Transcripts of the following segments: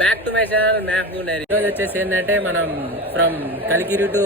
Back to my channel మ్యాహూ నరి. ఈరోజు వచ్చేసి ఏంటంటే మనం ఫ్రమ్ కలికిరి టు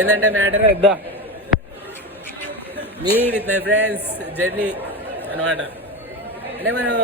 ఏంటంటే మ్యాటర్ వద్దా మీ విత్ మై ఫ్రెండ్స్ జర్నీ అనమాట. అంటే మనం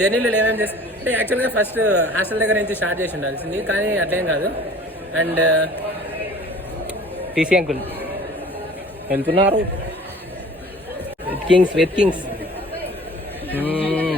జర్నీలో ఏమేమి చేస్తాం అంటే యాక్చువల్గా ఫస్ట్ హాస్టల్ దగ్గర నుంచి స్టార్ట్ చేసి ఉండాల్సింది, కానీ అట్లేం కాదు. అండ్ టీసీ అంకుల్ వెళ్తున్నారు విత్ కింగ్స్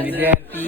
విద్యార్థి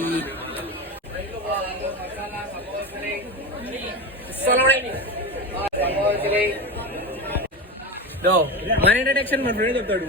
మన ఇంట్రడక్షన్ మన ఫ్రెండ్ చెప్తాడు.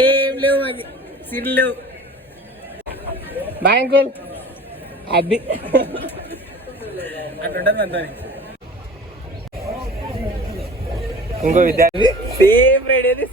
ఏం లేవు మాకు సిర్లు లేవు. Bye uncle. అది అట్లుంటుంది మనతో. ఇంకో విద్యార్థి సేమ్ రైడ్ ఏది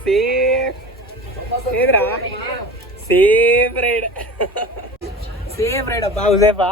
సేమ్ రైడ్ అబ్బా హుజైఫా.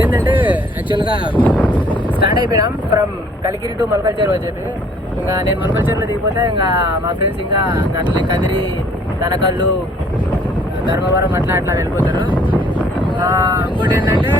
ఏంటంటే యాక్చువల్గా స్టార్ట్ అయిపోయినాం ఫ్రమ్ కలికిరి టు మల్కల్ చెరువు అని చెప్పి. ఇంకా నేను మల్కల్ చెరువులో దిగిపోతే ఇంకా మా ఫ్రెండ్స్ ఇంకా అట్లే కదిరి తనకల్లు ధర్మవరం అట్లా వెళ్ళిపోతారు. ఇంకోటి ఏంటంటే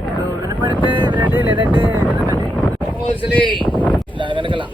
ఇప్పుడు వినపడితే వినండి, లేదంటే వినకండి. వెనకల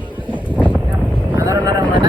అందరు ఉన్నారన్నమాట.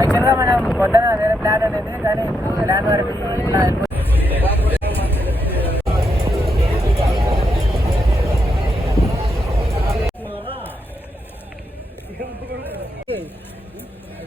యాక్చువల్గా మనం పొద్దున వేరే ప్లాన్ అనేది, కానీ ప్లాన్ వరకు ఇట్లా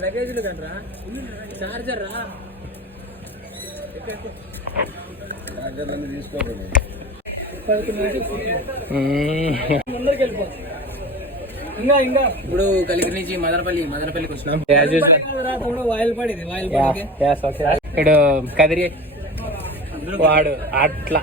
లగేజ్లు కంట్రా చార్జర్ రా తీసుకోండి. ఇప్పుడు కలికిరి నుంచి మదనపల్లికి వచ్చినాం. ఇప్పుడు కదిరి వాడు అట్లా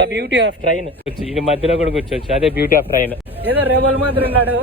ద బ్యూటీ ఆఫ్ ట్రైన్. ఇది మధ్యలో కూడా కూర్చోవచ్చు, అదే బ్యూటీ ఆఫ్ ట్రైన్. ఏదో రేబల్ మాత్రం ఉన్నాడు,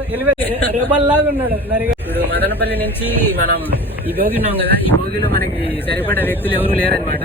రేబల్ లాగా ఉన్నాడు. ఇప్పుడు మదనపల్లి నుంచి మనం ఈ భోగి ఉన్నాం కదా, ఈ భోగిలో మనకి సరిపడే వ్యక్తులు ఎవరు లేరనమాట.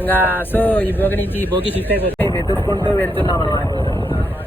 ఇంకా సో ఈ భోగి నుంచి ఈ భోగి షిఫ్ట్ అయిపోతే వెతుక్కుంటూ వెళ్తున్నాం అనమాట.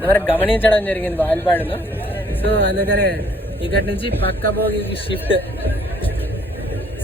ఎవరికి గమనించడం జరిగింది వాయిల్పాడులో. సో అందుకనే ఇక్కడి నుంచి పక్క భోగికి షిఫ్ట్.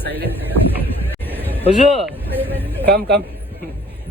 సైలెంట్ హుజు కమ్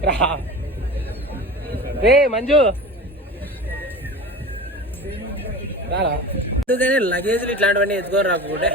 రా రే మంజు రారా. అందుకని లగేజ్లు ఇట్లాంటివన్నీ ఎత్తుకొని రాకుంటే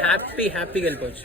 హ్యాపీగా వెళ్ళిపోవచ్చు.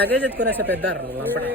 లగేజ్ ఎత్తుకునేస్తే పెద్ద అప్పుడు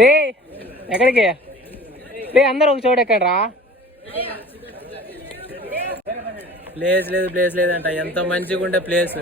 రే ఎక్కడికి రే అందరూ ఒక చోటు ఎక్కడ రా. ప్లేస్ లేదంట. ఎంత మంచిగా ఉండే place.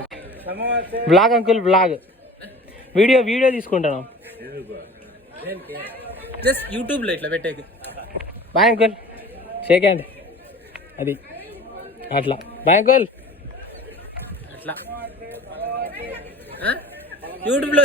Blog uncle blog video తీసుకుంటాను జస్ట్ యూట్యూబ్లో ఇట్లా పెట్టేకి. Bye uncle shake hand. అది అట్లా బాయ్ అంకుల్ అట్లా యూట్యూబ్లో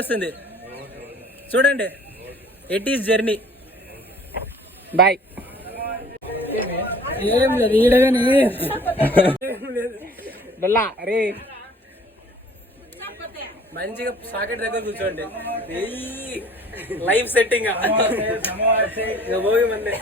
వస్తుంది చూడండి. It is journey. బాయ్. ఏం లేదు ఈడగానే బల్లా రే మంచిగా సాకెట్ దగ్గర కూర్చోండి. లైవ్ సెట్టింగ్ భోగి మంది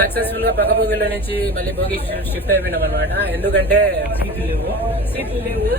సక్సెస్ఫుల్ గా పక్క భోగిలో నుంచి మళ్ళీ భోగి షిఫ్ట్ అయిపోయినాం అనమాట. ఎందుకంటే సీట్లు లేవు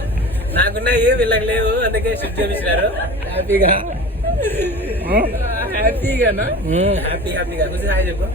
నాకున్నా వీళ్ళకి లేవు, అందుకే షిఫ్ట్ చేయించారు. హ్యాపీగా కూర్చొని హాయ్ చెప్పు.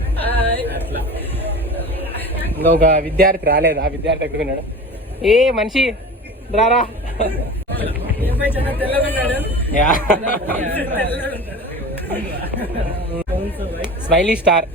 అట్లా ఇంకొక విద్యార్థి రాలేదు, ఆ విద్యార్థి ఎక్కడ ఉన్నాడు? ఏ మనిషి రారా. Smiley star.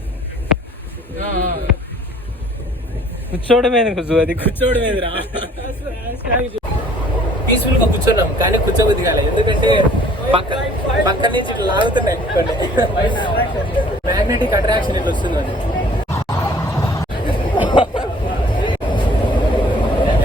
కూర్చోవడమేది అది కూర్చోవడమేది రా. పీస్ఫుల్ గా కూర్చున్నాం, కానీ కూర్చోబుద్ధి కాలే. ఎందుకంటే పక్క నుంచి ఇట్లా లాగుతున్నాయి. మ్యాగ్నెటిక్ అట్రాక్షన్ ఇట్లా వస్తుంది.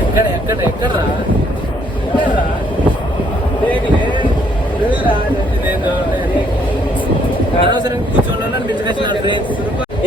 ఎక్కడ అనవసరం కూర్చోండి.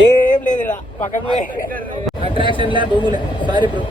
ఏం లేదు పక్కకు అట్రాక్షన్ లే భూములే. Sorry bro.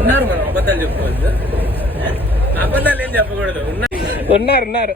ఉన్నారు మనం అబద్ధాలు చెప్పుకోవద్దు. అబద్ధాలు ఏం చెప్పకూడదు. ఉన్నారు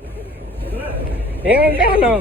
ఏమంటే అన్నాం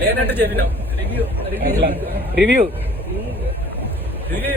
లేనట్టు చెప్పినాం. రివ్యూ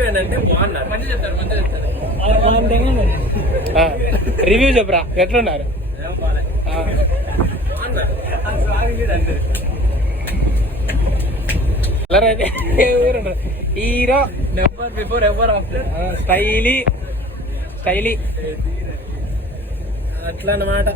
ఏంటంటే బాగున్నారు, మంచి చెప్తారు, మంచిగా చెప్తారు. రివ్యూ చెప్పరా, ఎట్లున్నారు? Hero never before ever after, style అట్లా అన్నమాట.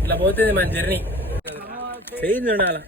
ఇట్లా పోతుంది మన జర్నీ. చేంజ్ ఉండాల.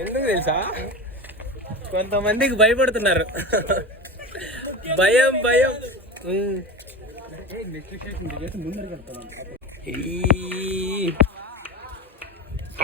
ఎందుకు తెలుసా, కొంతమందికి భయపడుతున్నారు. భయం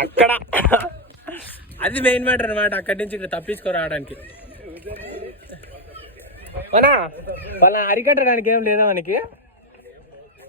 అక్కడ అది మెయిన్ మ్యాటర్ అనమాట. అక్కడి నుంచి ఇక్కడ తప్పించుకోరావడానికి వాళ్ళ అరికట్టడానికి ఏం లేదా మనకి.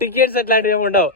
టికెట్స్ అట్లాంటివి ఏమి ఉండవు.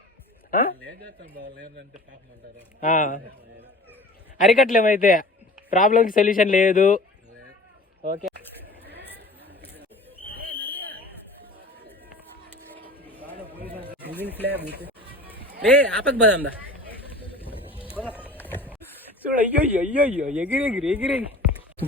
అరికట్లేమైతే ప్రాబ్లంకి సొల్యూషన్ లేదు. ఓకే, ఆపక్ బదాందా చూడు. అయ్యో ఎగిరి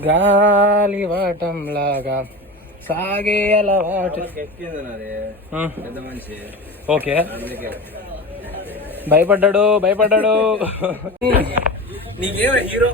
గాలి వాటం లాగా సాగే అలవాటు. ఓకే, భయపడ్డాడు నీకేమో hero.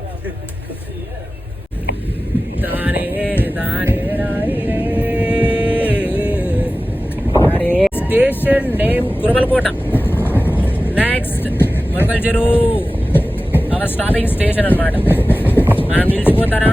Station name Kurabalakota. Next Molakalacheruvu our stopping station అన్నమాట. మనం నిలిచిపోతారా,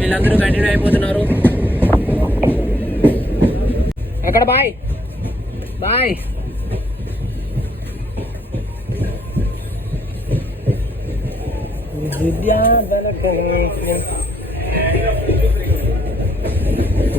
వీళ్ళందరూ కంటిన్యూ అయిపోతున్నారు. ఎక్కడ బాయ్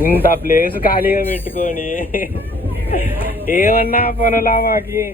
ఇంత ప్లేస్ ఖాళీగా పెట్టుకొని ఏమన్నా పనులా మాకి.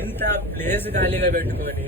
ఇంత ప్లేస్ ఖాళీగా పెట్టుకొని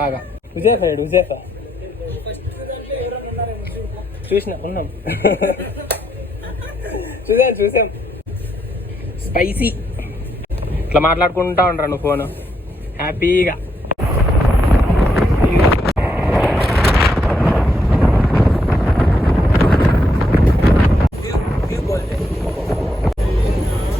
బాగా ఉజేఫా ఉన్నాం. చూసాం స్పైసీ. ఇట్లా మాట్లాడుకుంటా ఉంటాను నువ్వు ఫోను హ్యాపీగా.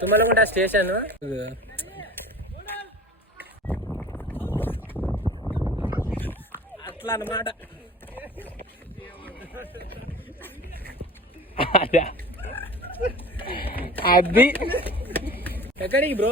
తుమ్మలగుంట స్టేషన్ అట్లా అన్నమాట. అది ఎక్కడికి బ్రో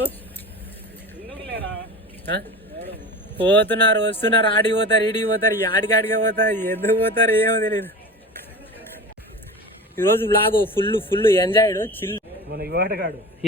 పోతున్నారు, వస్తున్నారు, ఆడికి పోతారు, ఈడికి పోతారు, ఆడికి పోతారు, ఎందుకు పోతారు ఏమో తెలియదు. ఈరోజు బ్లాగ్ ఫుల్ ఎంజాయ్డ్ చిల్.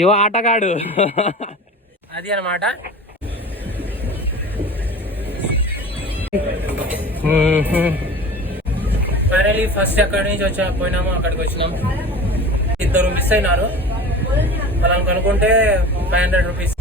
యువ ఆటగాడు అది అన్నమాట. ఫైనలీ ఫస్ట్ ఎక్కడి నుంచి పోయినాము అక్కడికి వచ్చినాం. ఇద్దరు మిస్ అయినారు. వాళ్ళని కనుక్కుంటే 500 రూపీస్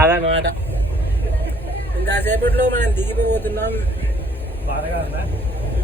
అదన్నమాట. ఇంకా సేపట్లో మనం దిగిపోతున్నాం.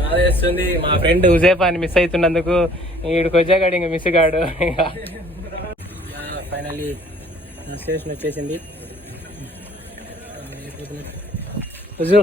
బాధేస్తుంది. మా ఫ్రెండ్ హుజేఫాని మిస్ అవుతున్నందుకు వీడికి వచ్చాగాడు, ఇంకా మిస్ కాడు. ఫైనల్లీ స్టేషన్ వచ్చేసింది. హుజు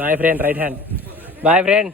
boyfriend, right hand boyfriend,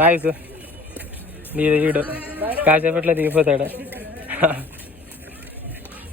boy హుజు. నీది వీడు కాసేపట్లో దిగిపోతాడు.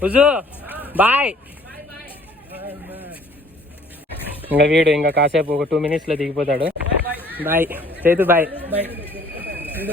హుజు బాయ్. ఇంకా వీడు ఇంకా కాసేపు ఒక 2 minutesలో దిగిపోతాడు. బాయ్ చేతు, బాయ్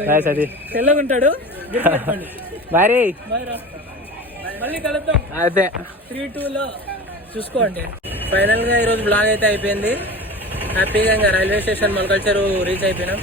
బాయ్ సతీ. తెల్లగుంటాడు. బాయ్ రే, మళ్ళీ కలుద్దాం. అదే 3-2లో చూసుకోండి. ఫైనల్గా ఈరోజు బ్లాగ్ అయితే అయిపోయింది. హ్యాపీగా ఇంకా రైల్వే స్టేషన్ మొలకల్ చెరువు రీచ్ అయిపోయినాం.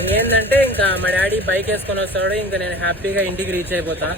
ఇంకేంటంటే ఇంకా మా డాడీ బైక్ వేసుకొని వస్తాడు. ఇంకా నేను హ్యాపీగా ఇంటికి రీచ్ అయిపోతా.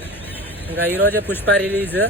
ఇంకా ఈరోజే పుష్ప రిలీజ్.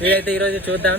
వీడైతే ఈరోజు చూద్దాం.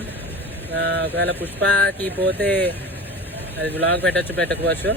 ఒకవేళ పుష్పకి పోతే అది బ్లాగ్ పెట్టకపోవచ్చు.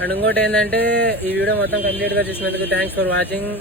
అండ్ ఇంకోటి ఏంటంటే ఈ వీడియో మొత్తం కంప్లీట్గా చూసినందుకు థ్యాంక్స్ ఫర్ వాచింగ్.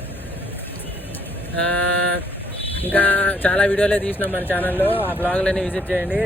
ఇంకా చాలా వీడియోలే తీసినాం మన ఛానల్లో. ఆ బ్లాగ్లన్నీ విజిట్ చేయండి.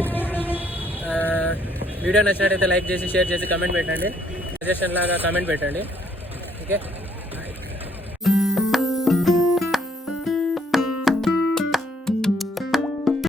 వీడియో నచ్చినట్టయితే లైక్ చేసి, షేర్ చేసి, కమెంట్ పెట్టండి. సజెషన్ లాగా కమెంట్ పెట్టండి. ఓకే.